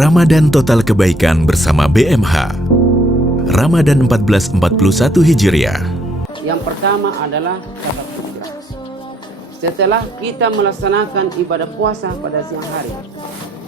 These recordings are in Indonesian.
Ramadan Total Kebaikan bersama BMH. Ramadan 1441 Hijriah. Yang pertama adalah zakat fitrah. Setelah kita melaksanakan ibadah puasa pada siang hari,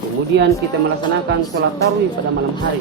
kemudian kita melaksanakan sholat tarawih pada malam hari,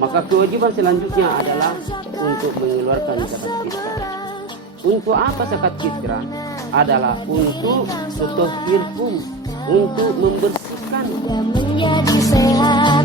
maka kewajiban selanjutnya adalah untuk mengeluarkan zakat fitrah. Untuk apa zakat fitrah? Adalah untuk tutahhirkum, untuk membersihkan. Menjadi sehat,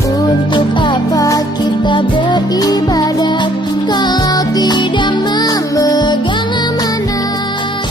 untuk apa kita beribadat kalau tidak memegang amanah?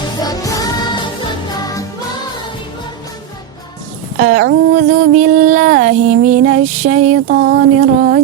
A'udzu billahi minasy syaithanir rajim.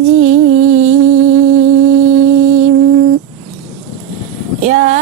Ya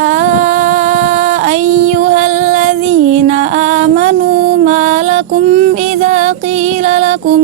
ayyuhalladzina amanu ma lakum idza qila lakum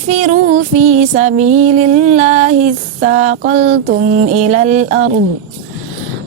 unfiru fi sabilillahi tsaqaltum ilal ard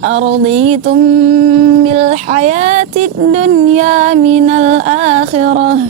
araditum bil hayatid dunya minal akhirah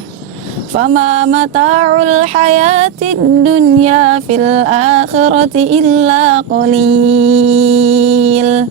fama mata'ul hayatid dunya fil akhirati illa qalil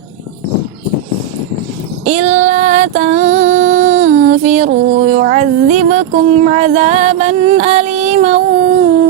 illa tanfiru yu'adzibkum 'adzaban aliman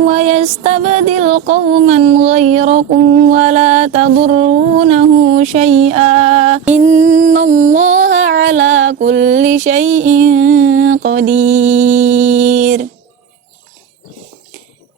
wa yastabdil qauman ghairakum wa la tadurrunahu syai'a innallaha 'ala kulli syai'in qadir.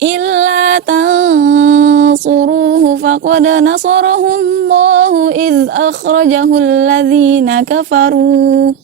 Illa tansuruhu faqad nasarahu Allahu idh akhrajahu alladhina kafaru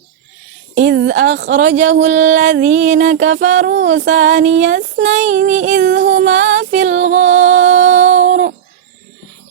thaniya itsnaini idh huma fil ghar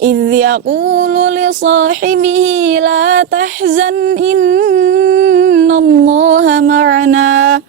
idh yaqulu li sahibihi la tahzan innallaha ma'ana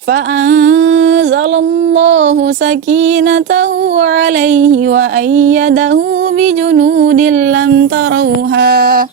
fa'anzalallahu sakinatahu alaihi wa ayyadahu bijunudin lam tarawha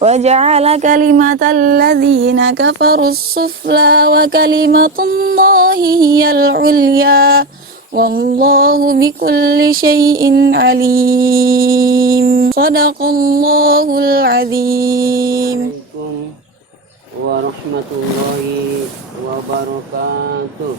wa ja'ala kalimatal ladzina kafaru sufla wa kalimatullahi hiyal ulya wallahu bikulli syai'in alim. Shadaqallahul azim. Warahmatullahi wabarakatuh.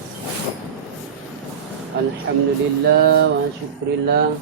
Alhamdulillah wa syukrillah,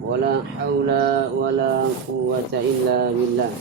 wala haula wala quwwata illa billah.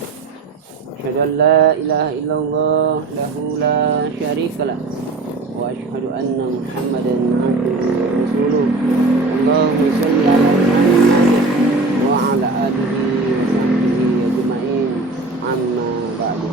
Asyhadu an la ilaha illallah lahu la syarikalah wa asyhadu anna Muhammadan abduhu wa rasuluh. Allahumma shalli ala Muhammad wa ala alihi wa sahbihi ajma'in. Amma ba'du.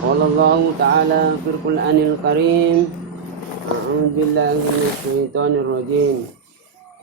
Wallahu ta'ala fil Qur'anil Karim. A'udzu billahi minasy syaithanir rajim.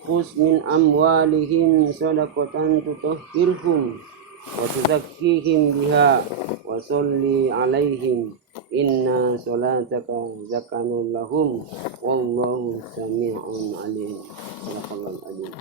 Khudz min amwalihim shadaqatan tutahhirhum wa tuzakkihim biha wa sholli 'alaihim inna sholataka zakanul lahum wallahu sami'un 'alim. Sadaqallahul 'azim.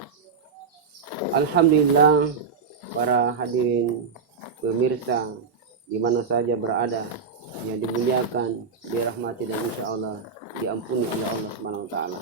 Alhamdulillah, para hadirin pemirsa di mana saja berada, yang dimuliakan, dirahmati dan insyaallah diampuni oleh Allah Subhanahu wa taala.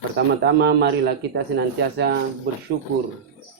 Pertama-tama marilah kita senantiasa bersyukur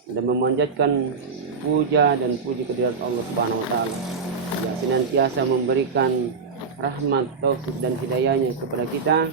dan memanjatkan puja dan puji kehadirat Allah Subhanahu wa taala yang senantiasa memberikan rahmat, taufik dan hidayahnya kepada kita,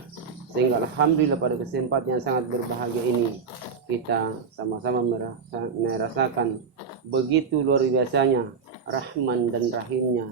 sehingga alhamdulillah pada kesempatan yang sangat berbahagia ini kita sama-sama merasakan begitu luar biasanya Rahman dan Rahimnya,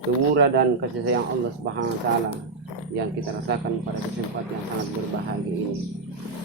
kemurah dan kasih sayang Allah Subhanahu wa taala yang kita rasakan pada kesempatan yang sangat berbahagia ini.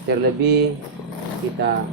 Terlebih kita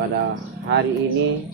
pada hari ini,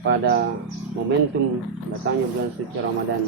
pada momentum datangnya bulan suci Ramadan,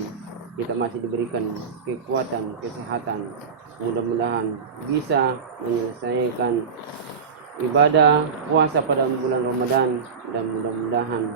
kita masih diberikan kekuatan, kesehatan. Mudah-mudahan bisa menyelesaikan ibadah puasa pada bulan Ramadan dan mudah-mudahan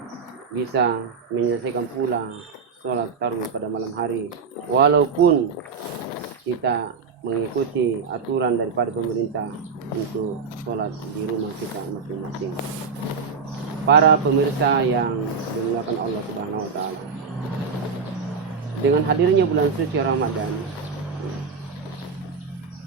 bisa menyelesaikan pula sholat tarawih pada malam hari, walaupun kita mengikuti aturan daripada pemerintah untuk sholat di rumah kita masing-masing. Para pemirsa yang dimuliakan Allah Subhanahu wa taala, dengan hadirnya bulan suci Ramadan,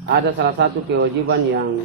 ada salah satu kewajiban yang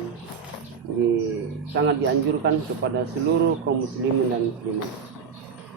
sangat dianjurkan kepada seluruh kaum muslimin dan muslimat,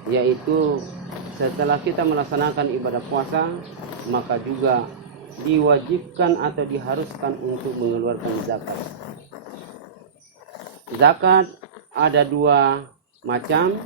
yaitu setelah kita melaksanakan ibadah puasa, maka juga diwajibkan atau diharuskan untuk mengeluarkan zakat. Zakat ada dua macam.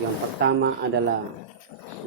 Yang pertama adalah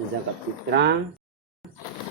zakat fitrah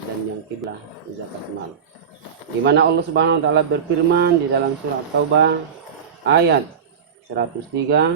dan yang kedua zakat mal. Di mana Allah Subhanahu wa taala berfirman di dalam surah Taubah ayat 103,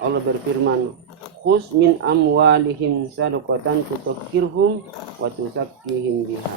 Allah berfirman, "Khuz min amwalihim shadaqatan tutahhirhum wa tuzakkihim biha."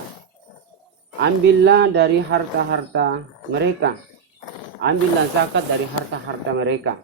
Ambillah dari harta-harta mereka. Ambillah zakat dari harta-harta mereka.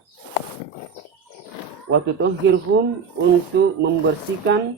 Wa tutahhirhum, untuk membersihkan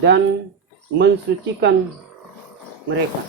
dan mensucikan mereka.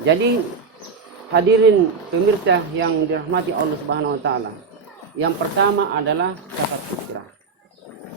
Jadi hadirin pemirsa yang dirahmati Allah Subhanahu wa taala, yang pertama adalah zakat fitrah.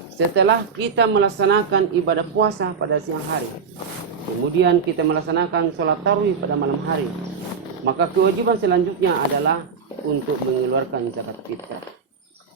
Setelah kita melaksanakan ibadah puasa pada siang hari, kemudian kita melaksanakan sholat tarawih pada malam hari, maka kewajiban selanjutnya adalah untuk mengeluarkan zakat fitrah.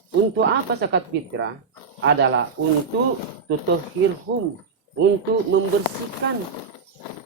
Untuk apa zakat fitrah? Adalah untuk tutahhirhum, untuk membersihkan,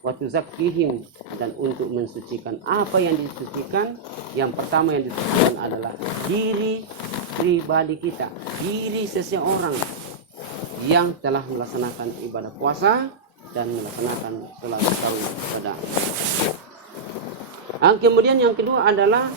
wa tuzakkihim, dan untuk mensucikan. Apa yang disucikan? Yang pertama yang disucikan adalah diri pribadi kita, diri seseorang yang telah melaksanakan ibadah puasa dan melaksanakan sholat tarawih pada. Kemudian yang kedua adalah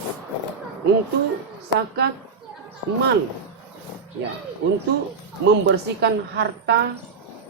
untuk zakat mal, ya, untuk membersihkan harta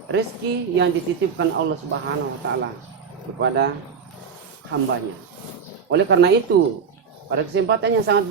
rezeki yang dititipkan Allah Subhanahu wa taala kepada hambanya. Oleh karena itu, pada kesempatan yang sangat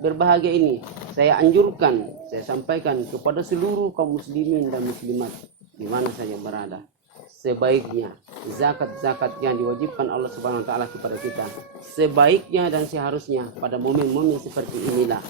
berbahagia ini, saya anjurkan, saya sampaikan kepada seluruh kaum muslimin dan muslimat di mana saja berada, sebaiknya zakat-zakat yang diwajibkan Allah Subhanahu wa taala kepada kita, sebaiknya dan seharusnya pada momen-momen seperti inilah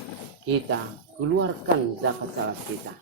kita keluarkan zakat-zakat kita.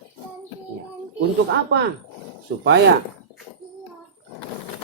Ya. Untuk apa? Supaya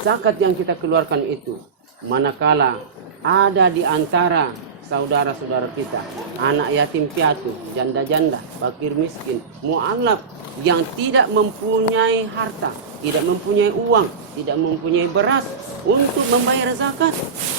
zakat yang kita keluarkan itu, manakala ada di antara saudara-saudara kita, anak yatim piatu, janda-janda, fakir miskin, mu'alaf yang tidak mempunyai harta, tidak mempunyai uang, tidak mempunyai beras untuk membayar zakat,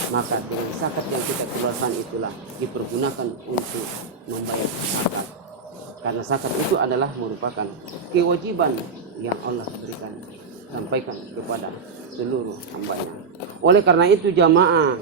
maka dengan zakat yang kita keluarkan itulah dipergunakan untuk membayar zakat. Karena zakat itu adalah merupakan kewajiban yang Allah berikan, sampaikan kepada seluruh hamba-Nya. Oleh karena itu jamaah,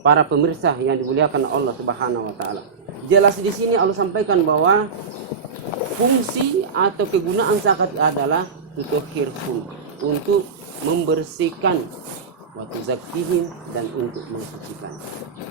para pemirsa yang dimuliakan Allah Subhanahu wa taala, jelas di sini Allah sampaikan bahwa fungsi atau kegunaan zakat adalah tutahhirhum, untuk membersihkan, wa tuzakkihim, dan untuk mensucikan.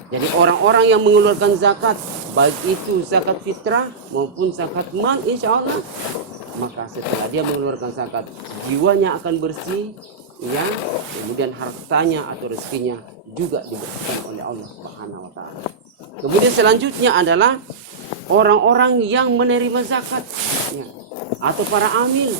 Jadi orang-orang yang mengeluarkan zakat, baik itu zakat fitrah maupun zakat mal, insya Allah, maka setelah dia mengeluarkan zakat, jiwanya akan bersih, ya, kemudian hartanya atau rezekinya juga dibersihkan oleh Allah Subhanahu wa taala. Kemudian selanjutnya adalah orang-orang yang menerima zakat, ya, atau para amil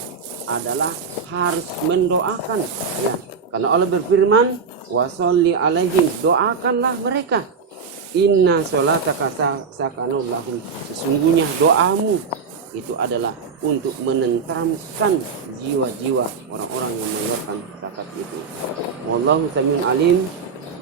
adalah harus mendoakan, ya. Karena Allah berfirman, wa sholli alaihim, doakanlah mereka. Inna sholataka sakanul lahum, sesungguhnya doamu itu adalah untuk menenteramkan jiwa-jiwa orang-orang yang mengeluarkan zakat itu. Wallahu samiun alim,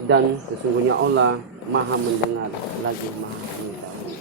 dan sesungguhnya Allah Maha mendengar lagi Maha mengetahui.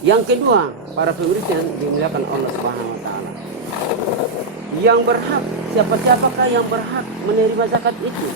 Yang kedua, para pemirsa yang dimuliakan Allah Subhanahu wa taala, yang berhak, siapakah yang berhak menerima zakat itu?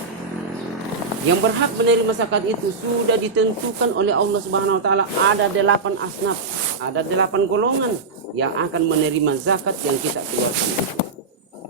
Yang berhak menerima zakat itu sudah ditentukan oleh Allah Subhanahu wa taala, ada 8 asnaf, ada 8 golongan yang akan menerima zakat yang kita keluarkan itu.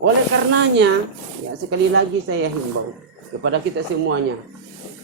Oleh karenanya, ya, sekali lagi saya himbau kepada kita semuanya,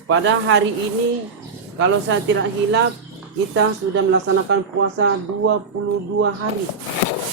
pada hari ini kalau saya tidak hilaf, kita sudah melaksanakan puasa 22 hari,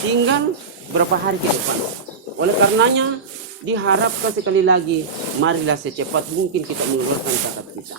tinggal berapa hari ke depan. Oleh karenanya diharapkan sekali lagi, marilah secepat mungkin kita mengeluarkan zakat kita,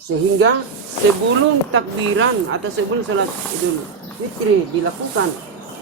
sehingga sebelum takbiran atau sebelum sholat Idul Fitri dilakukan,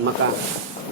maka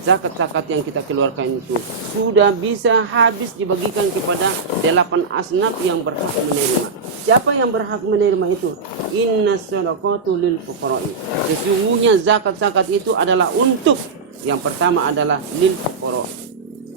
zakat-zakat yang kita keluarkan itu sudah bisa habis dibagikan kepada 8 asnaf yang berhak menerima. Siapa yang berhak menerima itu? Inna shadaqatu lil fuqara'i. Sesungguhnya zakat-zakat itu adalah untuk, yang pertama adalah lil fuqara,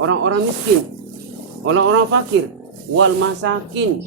orang-orang miskin, orang-orang fakir, wal masakin,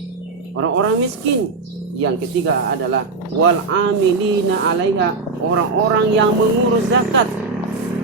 orang-orang miskin. Yang ketiga adalah wal amilina 'alaiha, orang-orang yang mengurus zakat.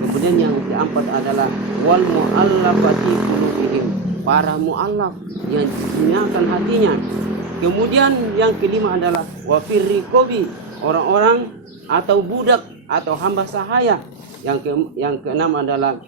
Kemudian yang keempat adalah wal mu'allafati qulubihim, para mu'allaf yang disinyakan hatinya. Kemudian yang kelima adalah wafir riqabi, orang-orang atau budak atau hamba sahaya. Yang keenam adalah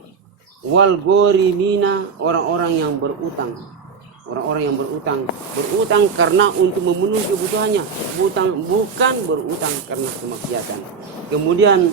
wal ghorimina, orang-orang yang berutang. Orang-orang yang berutang karena untuk memenuhi kebutuhannya, bukan berutang karena kemaksiatan. Kemudian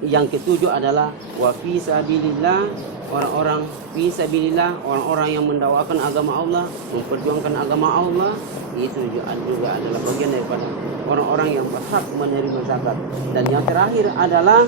yang ketujuh adalah wa fi sabilillah, orang-orang fi sabilillah, orang-orang yang mendakwakan agama Allah, memperjuangkan agama Allah. Itu juga adalah bagian daripada orang-orang yang berhak menerima zakat. Dan yang terakhir adalah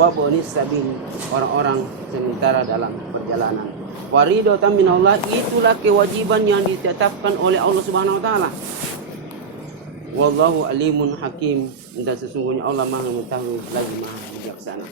wa bonis sabil, orang-orang sementara dalam perjalanan. Waridatan minallah, itulah kewajiban yang ditetapkan oleh Allah Subhanahu wa taala. Wallahu alimun hakim, dan sesungguhnya Allah Maha mengetahui lagi Maha bijaksana.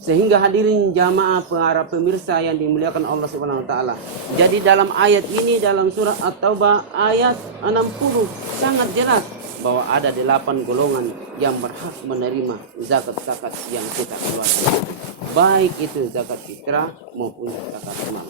Sehingga hadirin jamaah para pemirsa yang dimuliakan Allah Subhanahu wa taala. Jadi dalam ayat ini, dalam surat At-Taubah ayat 60 sangat jelas bahwa ada 8 golongan yang berhak menerima zakat-zakat yang kita keluarkan. Baik itu zakat fitrah maupun zakat mal.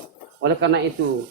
Oleh karena itu,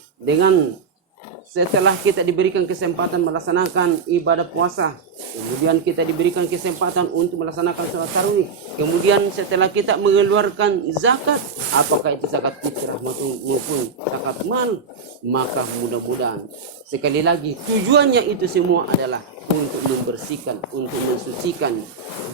setelah kita diberikan kesempatan melaksanakan ibadah puasa, kemudian kita diberikan kesempatan untuk melaksanakan sholat tarawih, kemudian setelah kita mengeluarkan zakat, apakah itu zakat fitrah maupun zakat mal, maka mudah-mudahan, sekali lagi, tujuannya itu semua adalah untuk membersihkan, untuk mensucikan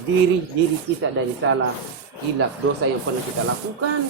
diri kita dari salah hilaf dosa yang pernah kita lakukan.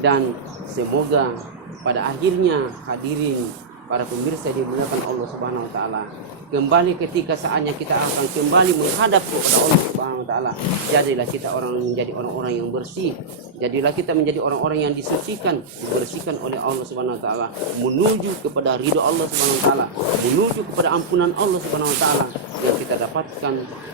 Dan semoga pada akhirnya hadirin para pemirsa dimuliakan Allah Subhanahu wa taala, kembali ketika saatnya kita akan kembali menghadap kepada Allah Subhanahu wa taala, jadilah kita menjadi orang-orang yang bersih, jadilah kita menjadi orang-orang yang disucikan, dibersihkan oleh Allah Subhanahu wa taala, menuju kepada ridho Allah Subhanahu wa taala, menuju kepada ampunan Allah Subhanahu wa taala yang kita dapatkan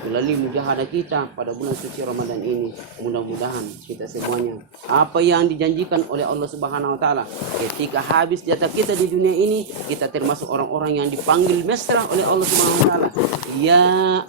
melalui mujahadah kita pada bulan suci Ramadan ini. Mudah-mudahan kita semuanya, apa yang dijanjikan oleh Allah Subhanahu wa taala ketika habis jatah kita di dunia ini, kita termasuk orang-orang yang dipanggil mesra oleh Allah Subhanahu wa taala. Ya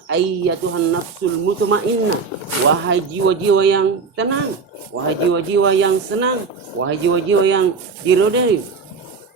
ayyatuhan nafsul mutmainnah, wahai jiwa-jiwa yang tenang, wahai jiwa-jiwa yang senang, wahai jiwa-jiwa yang diridhoi,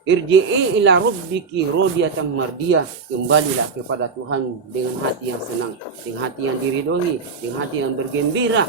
irji'i ila rabbiki radiyatan mardiyah, kembalilah kepada Tuhan dengan hati yang senang, dengan hati yang diridhoi, dengan hati yang bergembira.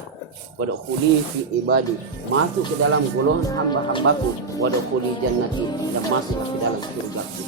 Wadkhuli fi ibadi, masuk ke dalam golongan hamba-hambaku. Wadkhuli jannati, dan masuk ke dalam surgaku.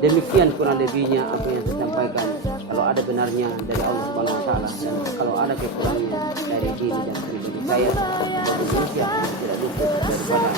Demikian kurang lebihnya apa yang saya sampaikan. Kalau ada benarnya dari Allah Subhanahu wa taala, dan kalau ada kekurangannya dari diri dan pribadi saya, Indonesia tidak luput daripada salah.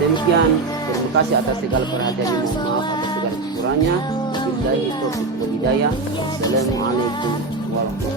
Demikian, terima kasih atas segala perhatian, mohon maaf atas segala kekurangannya. Billahi taufiq wal hidayah. Wassalamualaikum warahmatullahi wabarakatuh.